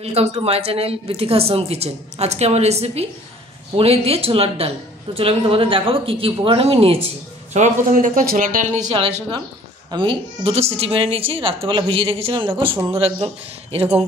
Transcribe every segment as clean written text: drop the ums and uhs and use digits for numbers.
Welcome to my channel Bithika's home kitchen. আজকে আমার recipe পনির দিয়ে ছোলার ডাল। তো চলো আমি তোমাদের দেখাবো কী কী উপকরণ আমি নিয়েছি। সবার প্রথমে দেখো ছোলার ডাল নিয়েছি 250 গ্রাম। আমি দুটো সিটি মেরে নিয়েছি, রাত্রেবেলা ভিজিয়ে রেখেছিলাম। দেখো সুন্দর একদম এরকম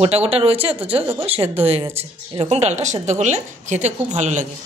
গোটা গোটা রয়েছে, অথচ দেখো সেদ্ধ হয়ে গেছে। এরকম ডালটা সেদ্ধ করলে খেতে খুব ভালো লাগে।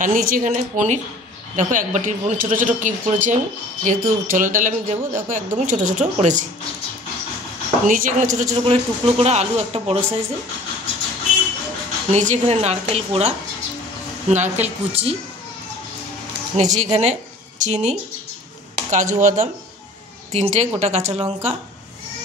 আর নিচে এখানে পনির, দেখো 1 বাটির পনির ছোটো ছোটো কিউব করেছি আমি, যেহেতু ছোলার ডাল আমি দেবো। দেখো একদমই ছোটো ছোটো করেছি। নিচে এখানে ছোটো ছোটো করে টুকরো করা আলু একটা বড়ো সাইজের। নিচে এখানে নারকেল কোড়া, নারকেল কুচি। নিচে এখানে চিনি, কাজু বাদাম, 3টে গোটা কাঁচা লঙ্কা,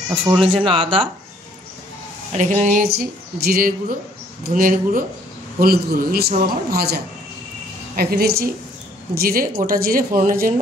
আর ফোড়নের জন্য আদা। আর এখানে নিয়েছি জিরের গুঁড়ো, ধনের গুঁড়ো, হলুদ গুঁড়ো, এগুলো সব আমার ভাজা। আর এখানে নিয়েছি জিরে, গোটা জিরে ফোড়নের জন্য,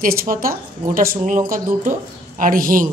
তেজপাতা, গোটা শুকনো লঙ্কা 2টো, আর হিং।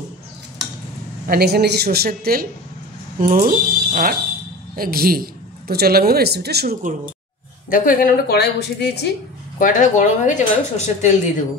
আর এখানে নিয়েছি সর্ষের তেল, নুন আর ঘি। তো চলো আমি রেসিপিটা শুরু করব। দেখো এখানে আমরা কড়াই বসিয়ে দিয়েছি। কড়াইটা গরম হয়ে গেছে, এবার আমি সর্ষের তেল দিয়ে দেবো।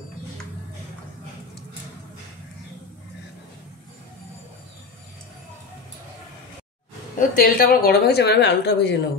এবার তেলটা আমার গরম হয়ে গেছে, এবার আমি আলুটা ভেজে নেব।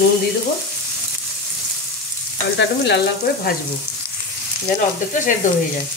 নুন দিয়ে দেবো। আলুটা আমি লাল লাল করে ভাজবো, যেন অর্ধেকটা সেদ্ধ হয়ে যায়।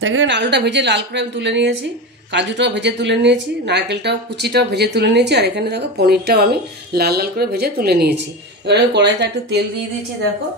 দেখেন আলুটা ভেজে লাল করে আমি তুলে নিয়েছি, কাজুটাও ভেজে তুলে নিয়েছি, নারকেলটাও কুচিটাও ভেজে তুলে নিয়েছি। আর এখানে দেখো পনিরটাও আমি লাল লাল করে ভেজে তুলে নিয়েছি। এবার আমি কড়াইতে একটু তেল দিয়ে দিয়েছি। দেখো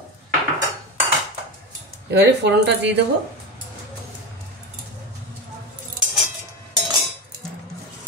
এবারে ফোড়নটা দিয়ে দেবো।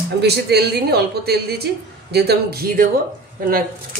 আমি বেশি তেল দিইনি, অল্প তেল দিয়েছি, যেহেতু আমি ঘি দেবো।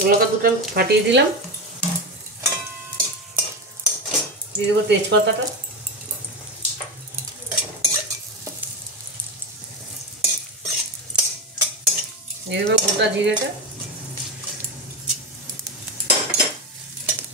লঙ্কা 2টো ফাটিয়ে দিলাম। দিয়ে দেবো তেজপাতাটা, দিয়ে দেবো গোটা জিরেটা,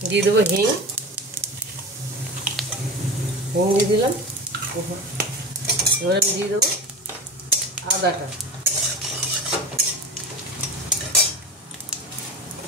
দিয়ে দেবো হিং দিয়ে দিলাম। এবার আমি দিয়ে দেবো আদাটা,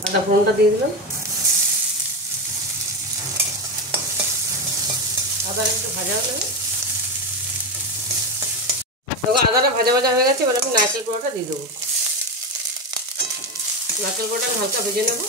আদা ফোড়নটা দিয়ে দিলাম। আদাটা একটু ভাজা হয়ে যাবে। দেখো আদাটা ভাজা ভাজা হয়ে গেছে। এবার আমি নারকেল কোড়াটা দিয়ে দেবো। নারকেল কোড়াটা আমি হালকা ভেজে নেবো।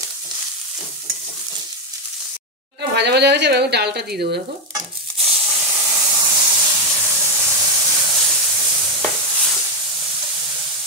ভাজা ভাজা হয়েছে, এবার আমি ডালটা দিয়ে দেবো। দেখো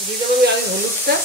দিয়ে দেবো আমি আগে হলুদটা,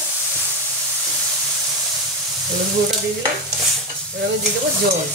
হলুদ গুঁড়োটা দিয়ে দিলাম। এবার আমি দিয়ে দেবো জল।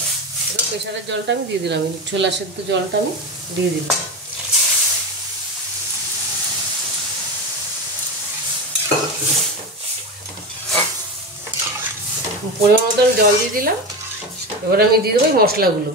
এবার প্রেশারের জলটা আমি দিয়ে দিলাম, ছোলা সেদ্ধ জলটা আমি দিয়ে দিলাম। পরিমাণ মতো আমি জল দিয়ে দিলাম। এবার আমি দিয়ে দেবো এই মশলাগুলো,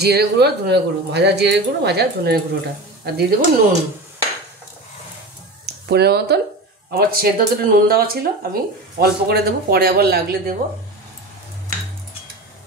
জিরে গুঁড়ো আর ধনের গুঁড়ো, ভাজা জিরে গুঁড়ো, ভাজা ধনের গুঁড়োটা, আর দিয়ে দেবো নুন পরিমাণ মতন। আমার সেদ্ধতে নুন দেওয়া ছিল, আমি অল্প করে দেবো, পরে আবার লাগলে দেবো।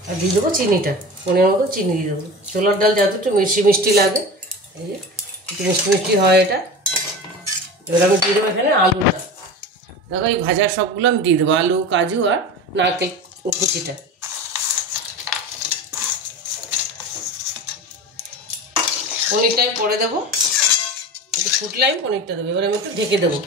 আর দিয়ে দেবো চিনিটা, পরিমাণ মতো চিনি দিয়ে দেবো। ছোলার ডাল যাতে একটু মিষ্টি মিষ্টি লাগে, এই যে একটু মিষ্টি মিষ্টি হয় এটা। এবার আমি দিয়ে দেবো এখানে আলুটা। দেখো এই ভাজা সবগুলো আমি দিয়ে দেবো, আলু, কাজু আর নারকেল কুচিটা। পনিরটা আমি পরে দেবো, একটু ফুটলে আমি পনিরটা দেবো। এবার আমি একটু ঢেকে দেবো।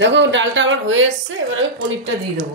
দেখো ডালটা আমার হয়ে এসছে, এবার আমি পনিরটা দিয়ে দেবো।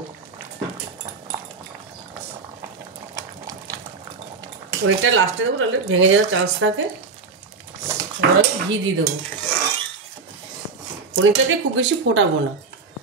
পনিরটা লাস্টে দেবো, তাহলে ভেঙে যাওয়ার চান্স থাকে। এবার আমি ঘি দিয়ে দেবো। পনিরটা দিয়ে খুব বেশি ফোটাবো না,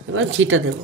এবার ঘিটা দেবো।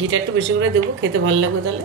ঘিটা একটু বেশি করে দেবো, খেতে ভালো লাগবে তাহলে।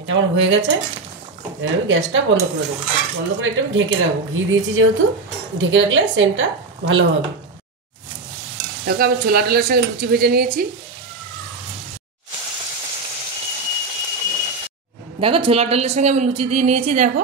এটা আমার হয়ে গেছে। এবার আমি গ্যাসটা বন্ধ করে দেবো। বন্ধ করে এটা আমি ঢেকে রাখবো। ঘি দিয়েছি যেহেতু, ঢেকে রাখলে সেন্টটা ভালো হবে। দেখো আমি ছোলা ডালের সঙ্গে লুচি ভেজে নিয়েছি। দেখো ছোলার ডালের সঙ্গে আমি লুচি দিয়ে নিয়েছি। দেখো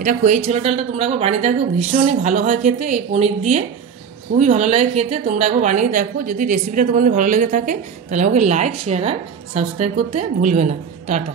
এটা এই ছোলার ডালটা তোমরা একবার বানিয়ে দেখো, ভীষণই ভালো হয় খেতে। এই পনির দিয়ে খুবই ভালো লাগে খেতে। তোমরা একবার বানিয়ে দেখো। যদি রেসিপিটা তোমাদের ভালো লেগে থাকে তাহলে আমাকে লাইক, শেয়ার আর সাবস্ক্রাইব করতে ভুলবে না। টাটা।